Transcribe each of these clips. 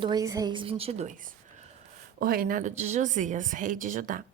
2 Reis 22. O reinado de Josias, rei de Judá.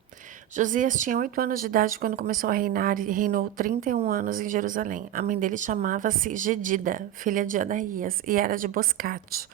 Josias tinha 8 anos de idade quando começou a reinar e reinou 31 anos em Jerusalém. A mãe dele chamava-se Gedida, filha de Adaías, e era de Boscate.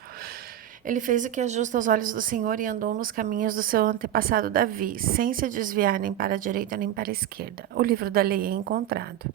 Ele fez o que é justo aos olhos do Senhor e andou nos caminhos do seu antepassado Davi, sem se desviar nem para a direita nem para a esquerda. O livro da lei é encontrado.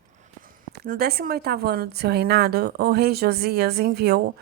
No 18º ano de seu reinado, o rei Josias enviou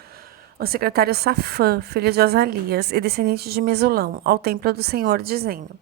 o secretário Safã, filho de Azalias e descendente de Mesulão, ao templo do Senhor, dizendo: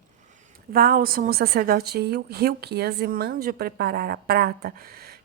Vá ao sumo sacerdote Hilquias e mande-o preparar a prata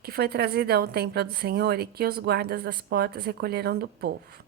que foi trazida ao templo do Senhor e que os guardas das portas recolheram do povo.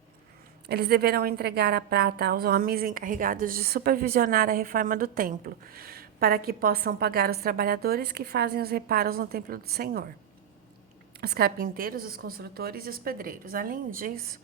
Eles deverão entregar a prata aos homens encarregados de supervisionar a reforma do templo, para que possam pagar os trabalhadores que fazem os reparos no templo do Senhor, os carpinteiros, os construtores e os pedreiros. Além disso,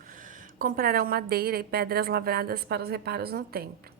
comprarão madeira e pedras lavradas para os reparos no templo.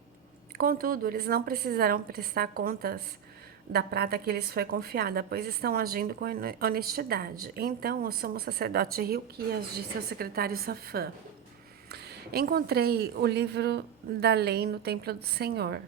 Contudo, eles não precisarão prestar contas da prata que lhes foi confiada, pois estão agindo com honestidade. Então o sumo sacerdote Hilquias disse ao secretário Safã: Encontrei o livro da lei no templo do Senhor.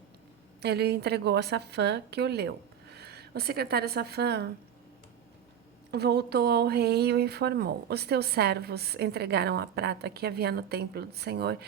Ele o entregou a Safã, que o leu. O secretário Safã voltou ao rei e o informou: Os teus servos entregaram a prata que havia no templo do Senhor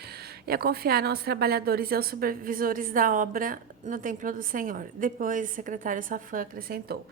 e a confiaram aos trabalhadores e aos supervisores da obra no templo do Senhor. Depois, o secretário Safã acrescentou: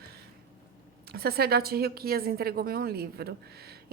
O sacerdote Hilquias entregou-me um livro.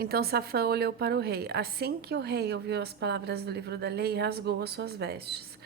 Então Safã olhou para o rei. Assim que o rei ouviu as palavras do livro da lei, rasgou as suas vestes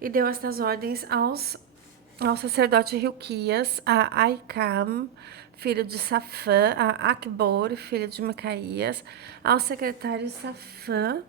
e deu estas ordens ao sacerdote Hilquias, a Aicam, filho de Safã, a Acbor, filho de Micaías, ao secretário Safã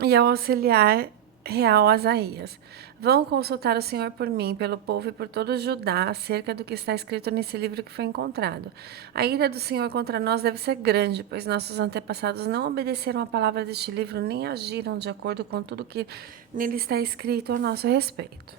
e ao auxiliar real Asaías. Vão consultar o Senhor por mim, pelo povo e por todo o Judá, acerca do que está escrito nesse livro que foi encontrado. A ira do Senhor contra nós deve ser grande, pois nossos antepassados não obedeceram à palavra deste livro, nem agiram de acordo com tudo que nele está escrito a nosso respeito.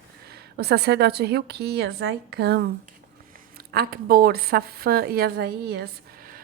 O sacerdote Hilquias, Aicam, Acbor, Safã e Asaías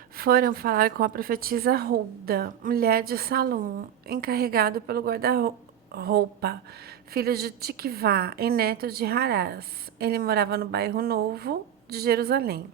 foram falar com a profetisa Hulda, mulher de Salum, encarregado pelo guarda-roupa, filho de Tiquivá e neto de Harás. Ele morava no bairro Novo de Jerusalém.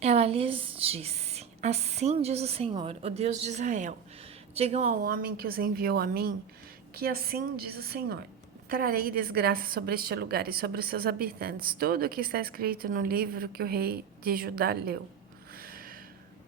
Ela lhes disse: Assim diz o Senhor, o Deus de Israel: Digam ao homem que os enviou a mim, que assim diz o Senhor: Trarei desgraça sobre este lugar e sobre os seus habitantes, tudo o que está escrito no livro que o rei de Judá leu.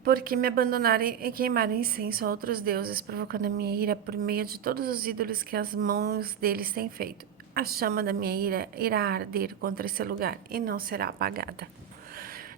Porque me abandonaram e queimaram incenso a outros deuses, provocando a minha ira por meio de todos os ídolos que as mãos deles têm feito. A chama da minha ira irá arder contra esse lugar e não será apagada.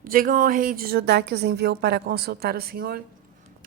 Digam ao rei de Judá que os enviou para consultar o Senhor,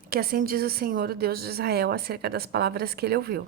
que assim diz o Senhor, o Deus de Israel, acerca das palavras que ele ouviu.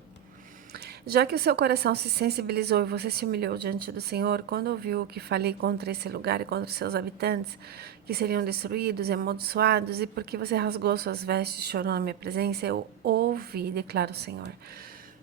Já que o seu coração se sensibilizou e você se humilhou diante do Senhor, quando ouviu o que falei contra esse lugar e contra os seus habitantes, que seriam destruídos e amaldiçoados, e porque você rasgou suas vestes e chorou na minha presença, eu ouvi, declara o Senhor.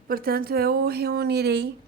Portanto, eu o reunirei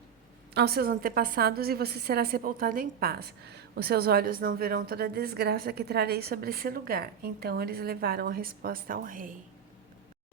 aos seus antepassados e você será sepultado em paz. Os seus olhos não verão toda a desgraça que trarei sobre esse lugar. Então eles levaram a resposta ao rei.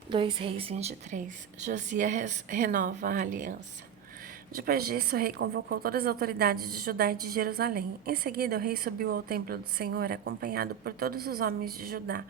2 Reis 23. Josias renova a aliança. Depois disso, o rei convocou todas as autoridades de Judá e de Jerusalém. Em seguida, o rei subiu ao templo do Senhor, acompanhado por todos os homens de Judá,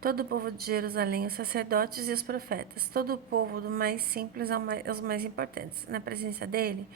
todo o povo de Jerusalém, os sacerdotes e os profetas, todo o povo, do mais simples aos mais importantes. Na presença dele,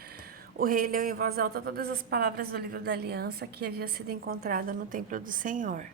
o rei leu em voz alta todas as palavras do livro da aliança que havia sido encontrada no templo do Senhor.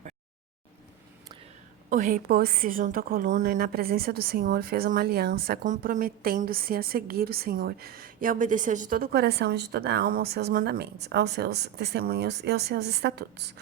O rei pôs-se junto à coluna e, na presença do Senhor, fez uma aliança, comprometendo-se a seguir o Senhor e a obedecer de todo o coração e de toda a alma aos seus mandamentos, aos seus testemunhos e aos seus estatutos,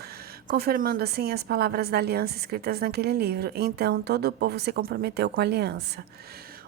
confirmando assim as palavras da aliança escritas naquele livro. Então todo o povo se comprometeu com a aliança.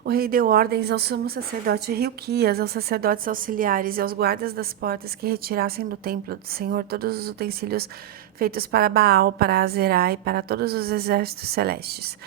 O rei deu ordens ao sumo sacerdote Hilquias, aos sacerdotes auxiliares e aos guardas das portas que retirassem do templo do Senhor todos os utensílios feitos para Baal, para Azerá e para todos os exércitos celestes.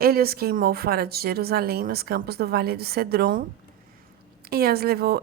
Ele os queimou fora de Jerusalém, nos campos do vale do Cedron, e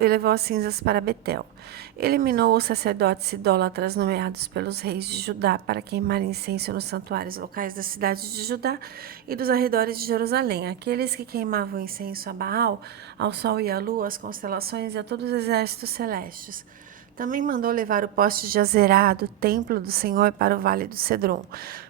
levou as cinzas para Betel. Eliminou os sacerdotes idólatras nomeados pelos reis de Judá para queimar incenso nos santuários locais da cidade de Judá e dos arredores de Jerusalém, aqueles que queimavam incenso a Baal, ao sol e à lua, às constelações e a todos os exércitos celestes. Também mandou levar o poste de Azerá do templo do Senhor para o vale do Cedron,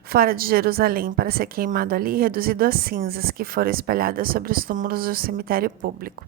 fora de Jerusalém, para ser queimado ali e reduzido a cinzas que foram espalhadas sobre os túmulos do cemitério público.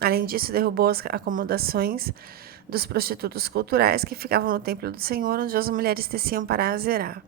Além disso, derrubou as acomodações dos prostitutos culturais que ficavam no templo do Senhor, onde as mulheres teciam para Azerá.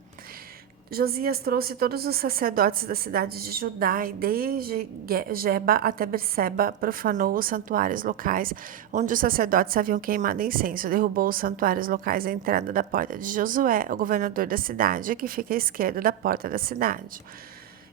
Josias trouxe todos os sacerdotes da cidade de Judá e desde Geba até Berseba profanou os santuários locais onde os sacerdotes haviam queimado incenso. Derrubou os santuários locais à entrada da porta de Josué, o governador da cidade, que fica à esquerda da porta da cidade.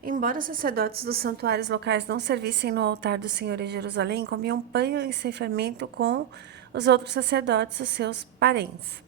Embora os sacerdotes dos santuários locais não servissem no altar do Senhor em Jerusalém, comiam pão sem fermento com os outros sacerdotes, os seus parentes.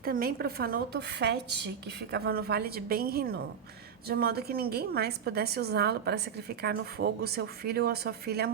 Também profanou Tofete, que ficava no vale de Ben-Rinom, de modo que ninguém mais pudesse usá-lo para sacrificar no fogo o seu filho ou a sua filha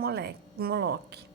Moloque.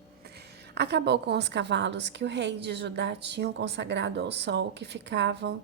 Acabou com os cavalos que o rei de Judá tinha consagrado ao sol, que ficavam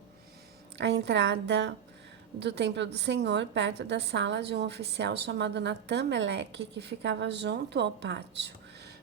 à entrada do templo do Senhor, perto da sala de um oficial chamado Natã-Meleque, que ficava junto ao pátio.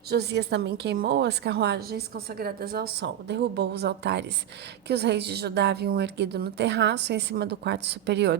Josias também queimou as carruagens consagradas ao sol, derrubou os altares que os reis de Judá haviam erguido no terraço em cima do quarto superior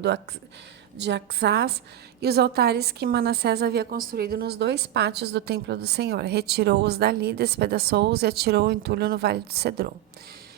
de Axás e os altares que Manassés havia construído nos dois pátios do templo do Senhor. Retirou-os dali, despedaçou-os e atirou o entulho no vale do Cedron.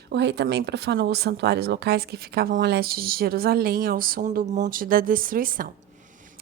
O rei também profanou os santuários locais que ficavam a leste de Jerusalém, ao sul do Monte da Destruição,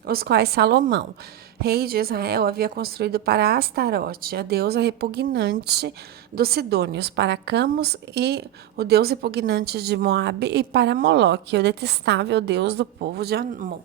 os quais Salomão, rei de Israel, havia construído para Astarote, a deusa repugnante dos Sidônios, para Camus, e o deus repugnante de Moabe, e para Moloque, o detestável deus do povo de Amon.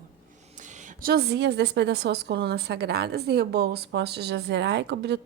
Josias despedaçou as colunas sagradas, derrubou os postes de Azerá e cobriu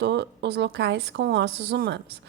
os locais com ossos humanos.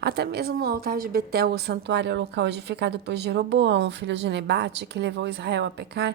Até mesmo o altar de Betel, o santuário local edificado por Jeroboão, filho de Nebate, que levou Israel a pecar,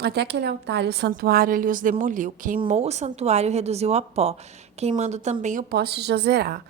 até aquele altar e o santuário ele os demoliu. Queimou o santuário e reduziu a pó, queimando também o poste de Azerá.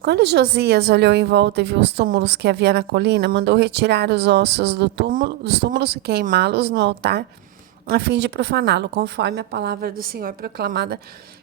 Quando Josias olhou em volta e viu os túmulos que havia na colina, mandou retirar os ossos dos túmulos e queimá-los no altar, a fim de profaná-lo, conforme a palavra do Senhor proclamada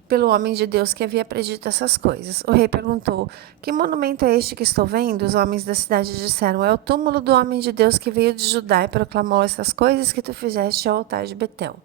pelo homem de Deus que havia predito essas coisas. O rei perguntou: que monumento é este que estou vendo? Os homens da cidade disseram: é o túmulo do homem de Deus que veio de Judá e proclamou essas coisas que tu fizeste ao altar de Betel.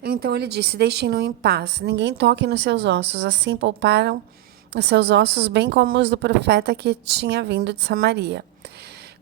Então ele disse: deixem-no em paz, ninguém toque nos seus ossos. Assim pouparam os seus ossos, bem como os do profeta que tinha vindo de Samaria.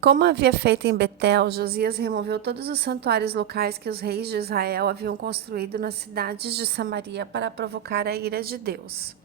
Como havia feito em Betel, Josias removeu todos os santuários locais que os reis de Israel haviam construído nas cidades de Samaria para provocar a ira de Deus.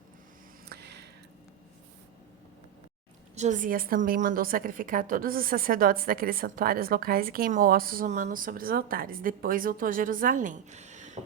Josias também mandou sacrificar todos os sacerdotes daqueles santuários locais e queimou ossos humanos sobre os altares. Depois voltou a Jerusalém.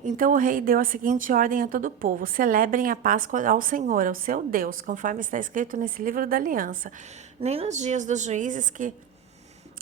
Então o rei deu a seguinte ordem a todo o povo: celebrem a Páscoa ao Senhor, ao seu Deus, conforme está escrito nesse livro da aliança. Nem nos dias dos juízes que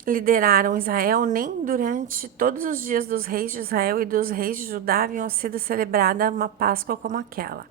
lideraram Israel, nem durante todos os dias dos reis de Israel e dos reis de Judá haviam sido celebrada uma Páscoa como aquela.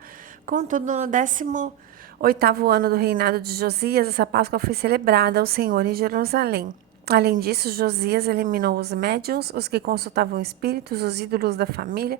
Contudo, no 18º ano do reinado de Josias, essa Páscoa foi celebrada ao Senhor em Jerusalém. Além disso, Josias eliminou os médiuns, os que consultavam espíritos, os ídolos da família,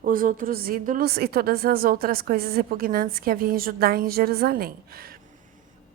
os outros ídolos e todas as outras coisas repugnantes que havia em Judá e em Jerusalém.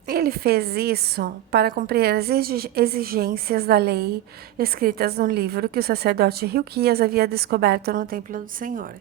Ele fez isso para cumprir as exigências da lei escritas no livro que o sacerdote Hilquias havia descoberto no templo do Senhor.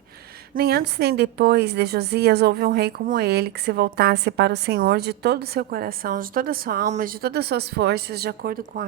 Nem antes nem depois de Josias houve um rei como ele que se voltasse para o Senhor de todo o seu coração, de toda a sua alma, de todas as suas forças, de acordo com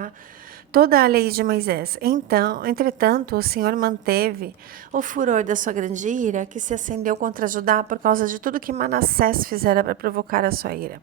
toda a lei de Moisés. Entretanto, o Senhor manteve o furor da sua grande ira, que se acendeu contra Judá por causa de tudo que Manassés fizera para provocar a sua ira.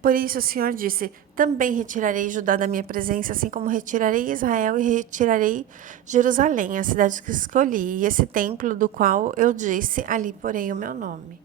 Por isso o Senhor disse: também retirarei Judá da minha presença, assim como retirarei Israel e retirarei Jerusalém, a cidade que escolhi, e esse templo do qual eu disse: ali porém o meu nome.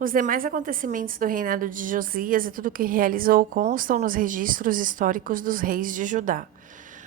Os demais acontecimentos do reinado de Josias e tudo o que realizou constam nos registros históricos dos reis de Judá.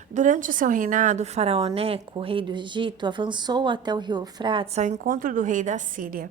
Durante o seu reinado, o faraó Neco, rei do Egito, avançou até o rio Eufrates ao encontro do rei da Síria.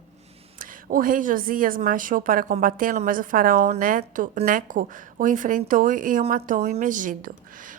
O rei Josias marchou para combatê-lo, mas o faraó Neco o enfrentou e o matou em Megido.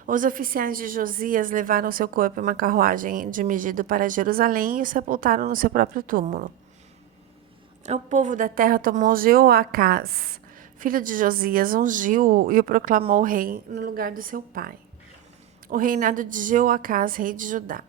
Os oficiais de Josias levaram seu corpo em uma carruagem de Megido para Jerusalém e o sepultaram no seu próprio túmulo. O povo da terra tomou Jeoacás, filho de Josias, ungiu-o e o proclamou rei no lugar do seu pai. O reinado de Jeoacás, rei de Judá.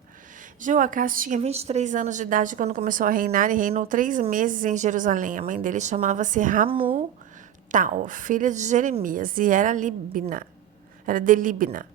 Jeoacás tinha 23 anos de idade quando começou a reinar e reinou 3 meses em Jerusalém. A mãe dele chamava-se Hamutal, filha de Jeremias, e era de Libna.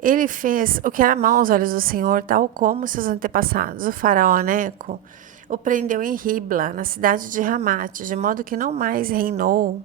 Ele fez o que era mau aos olhos do Senhor, tal como seus antepassados. O faraó Neco o prendeu em Ribla, na cidade de Ramate, de modo que não mais reinou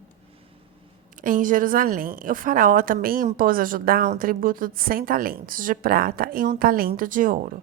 em Jerusalém. O faraó também impôs a Judá um tributo de 100 talentos de prata e 1 talento de ouro.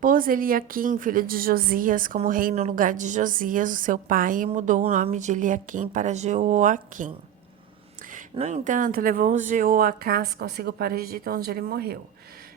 Pôs Eliaquim, filho de Josias, como rei no lugar de Josias, o seu pai, e mudou o nome de Eliaquim para Jeoaquim. No entanto, levou Jeoacás consigo para o Egito, onde ele morreu.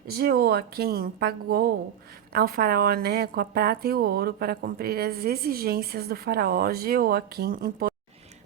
Jeoaquim pagou ao faraó Neco a prata e o ouro para cumprir as exigências do faraó. Jeoaquim impôs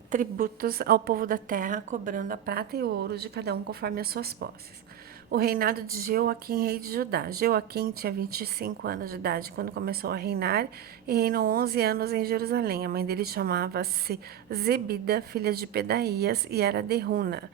tributos ao povo da terra, cobrando a prata e o ouro de cada um conforme as suas posses. O reinado de Jeoaquim, rei de Judá. Jeoaquim tinha 25 anos de idade quando começou a reinar e reinou 11 anos em Jerusalém. A mãe dele chamava-se Zebida, filha de Pedaías, e era de Runa.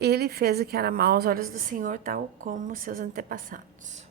Ele fez o que era mau aos olhos do Senhor, tal como seus antepassados.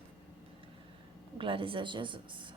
Glórias a Jesus.